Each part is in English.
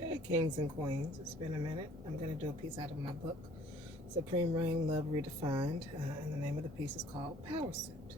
Hey, kings and queens. It's been a minute. I'm going to do a piece out of my book, Supreme Reign, Love Redefined. And the name of the piece is called Power Suit.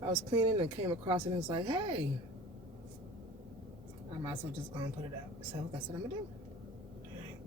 I was cleaning and came across it and was like, hey, I might as well just go and put it out. So that's what I'm going to do. All right.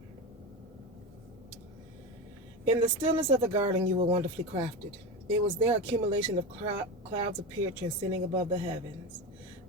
In the stillness of the garden, you were wonderfully crafted. It was their accumulation of clouds appeared transcending above the heavens.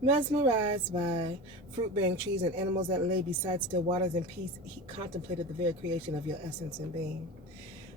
Mesmerized by fruit-bearing trees and animals that lay beside still waters in peace, he contemplated the very creation of your essence and being.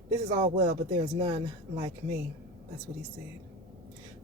This is all well, but there is none like me. That's what he said.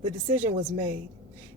The decision was made.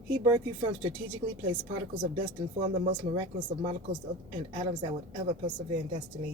He birthed you from strategically placed particles of dust and formed the most miraculous of molecules and atoms that would ever persevere in destiny.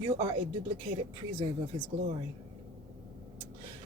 You are a duplicated preserve of his glory.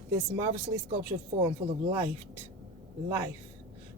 This marvelously sculptured form full of life.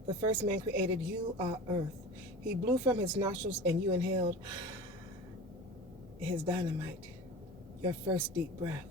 The first man created, you are earth. He blew from his nostrils and you inhaled his dynamite, your first deep breath.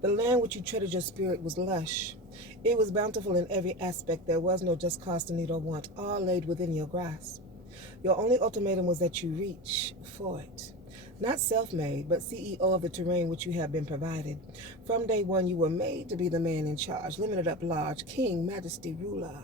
The land which you treaded your spirit was lush. It was bountiful in every aspect. There was no just cause to need or want, all laid within your grasp. Your only ultimatum was that you reach for it. Not self-made, but CEO of the terrain which you have been provided. From day one, you were made to be the man in charge, limited up large, king, majesty, ruler.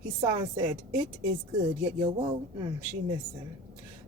He saw and said, it is good, yet your woe, she missing.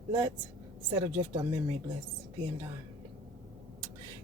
Let's set adrift on memory bliss, PM Dawn.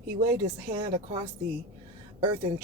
He waved his hand across the earth and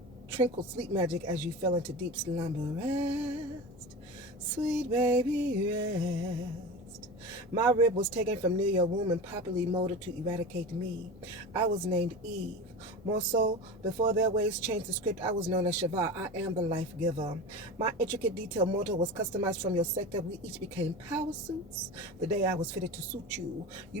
trickled sleep magic as you fell into deep slumber. Rest, sweet baby, rest. My rib was taken from near your womb and properly molded to eradicate me. I was named Eve. More so, before their ways changed the script, I was known as Shiva. I am the life giver. My intricate detail mortal was customized from your sector. We each became power suits. The day I was fitted to suit you, you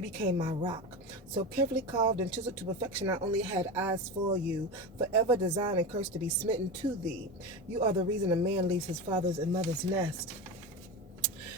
became my rock. So carefully carved and chiseled to perfection, I only had eyes for you, forever designed and cursed to be smitten to thee. You are the reason a man leaves his father's and mother's nest.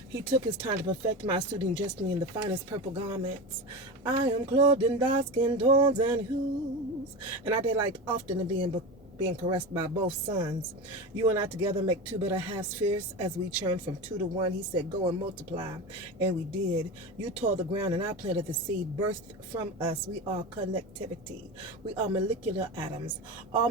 He took his time to perfect my suit and dressed me in the finest purple garments. I am clothed in dark skin tones and hues, and I delight often in being caressed by both sons. You and I together make two better half fierce as we churn from 2 to 1. He said, go and multiply, and we did. You tore the ground and I planted the seed. Birthed from us, we are connectivity. We are molecular atoms, all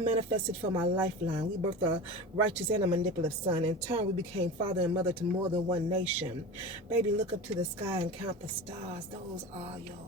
manifested from our lifeline. We birthed a righteous and a manipulative son. In turn, we became father and mother to more than one nation. Baby, look up to the sky and count the stars. Those are your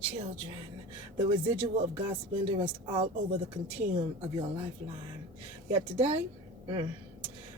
children. The residual of God's splendor rests all over the continuum of your lifeline. Yet today,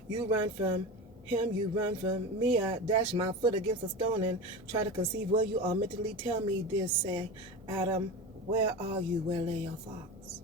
you run from him, you run from me. I dash my foot against a stone and try to conceive where you are mentally. Tell me this, say, Adam, where are you? Where lay your thoughts?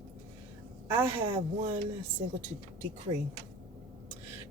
I have one single decree.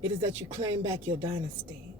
It is that you claim back your dynasty.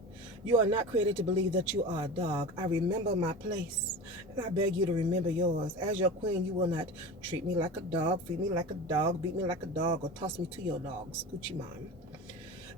You are not created to believe that you are a dog. I remember my place, and I beg you to remember yours. As your queen, you will not treat me like a dog, feed me like a dog, beat me like a dog, or toss me to your dogs. Coochie man.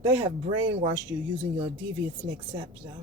They have brainwashed you using your devious snake scepter.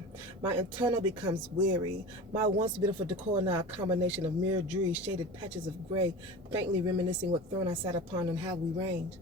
My internal becomes weary. My once beautiful decor now a combination of mere dreary shaded patches of gray, faintly reminiscing what throne I sat upon and how we reigned.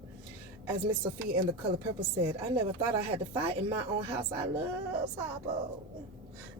As Miss Sophia in The Color Purple said, I never thought I had to fight in my own house. I love Sabo.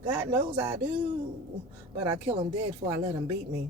God knows I do. But I kill him dead before I let him beat me.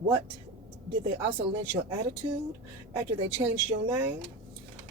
What? Did they also lynch your attitude after they changed your name?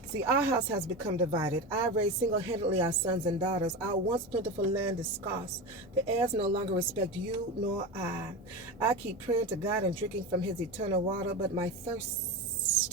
See, our house has become divided. I raised single-handedly our sons and daughters. Our once plentiful land is scarce. The heirs no longer respect you nor I. I keep praying to God and drinking from his eternal water, but my thirst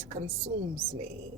consumes me.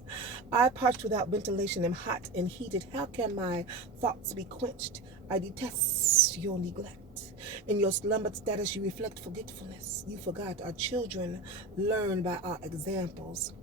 I parched without ventilation, am hot and heated. How can my thoughts be quenched? I detest your neglect. In your slumbered status, you reflect forgetfulness. You forgot our children learn by our examples.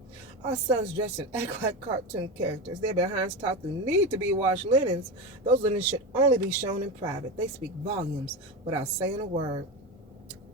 Our sons dress and act like cartoon characters. Their behinds talk through need to be washed linens. Those linens should only be shown in private. They speak volumes without saying a word.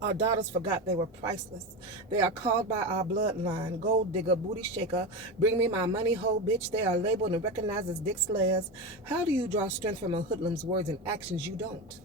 Our daughters forgot they were priceless. They are called by our bloodline, gold digger, booty shaker, bring me my money, hoe bitch. They are labeled and recognized as dick slayers. How do you draw strength from a hoodlum's words and actions? You don't.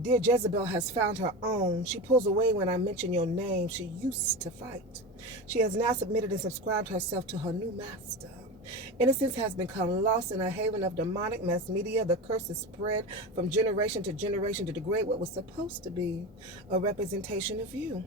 Dear Jezebel has found her own. She pulls away when I mention your name. She used to fight. She has now submitted and subscribed herself to her new master. Innocence has become lost in a haven of demonic mass media. The curse is spread from generation to generation to degrade what was supposed to be a representation of you.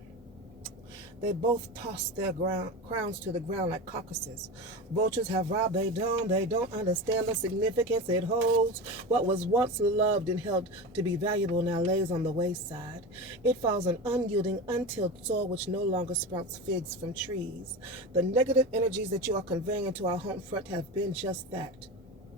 They both toss their crowns to the ground like carcasses. Vultures have robbed, they don't understand the significance it holds. What was once loved and held to be valuable now lays on the wayside. It falls an unyielding, untilled soil which no longer sprouts figs from trees. The negative energies that you are conveying into our home front have been just that,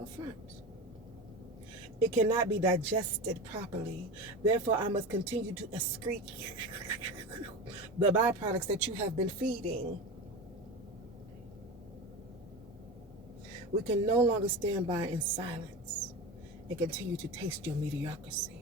a front. It cannot be digested properly. Therefore, I must continue to excrete the byproducts that you have been feeding. We can no longer stand by in silence and continue to taste your mediocrity.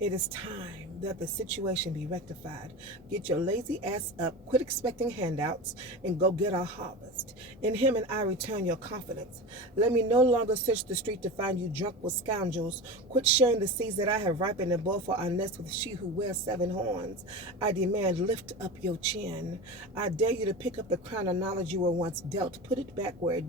It is time that the situation be rectified. Get your lazy ass up, quit expecting handouts, and go get our harvest. In him and I return your confidence. Let me no longer search the street to find you drunk with scoundrels. Quit sharing the seeds that I have ripened and bore for our nest with she who wears 7 horns. I demand, lift up your chin. I dare you to pick up the crown of knowledge you were once dealt. Put it back where it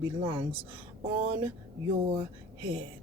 belongs, on your head.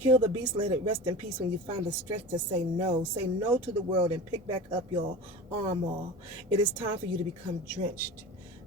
Kill the beast, let it rest in peace when you find the strength to say no. Say no to the world and pick back up your armor. It is time for you to become drenched.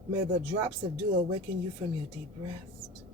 May the drops of dew awaken you from your deep rest.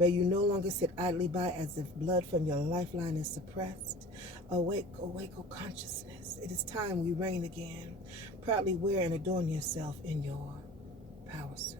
May you no longer sit idly by as if blood from your lifeline is suppressed. Awake, awake, O consciousness. It is time we reign again. Proudly wear and adorn yourself in your power suit.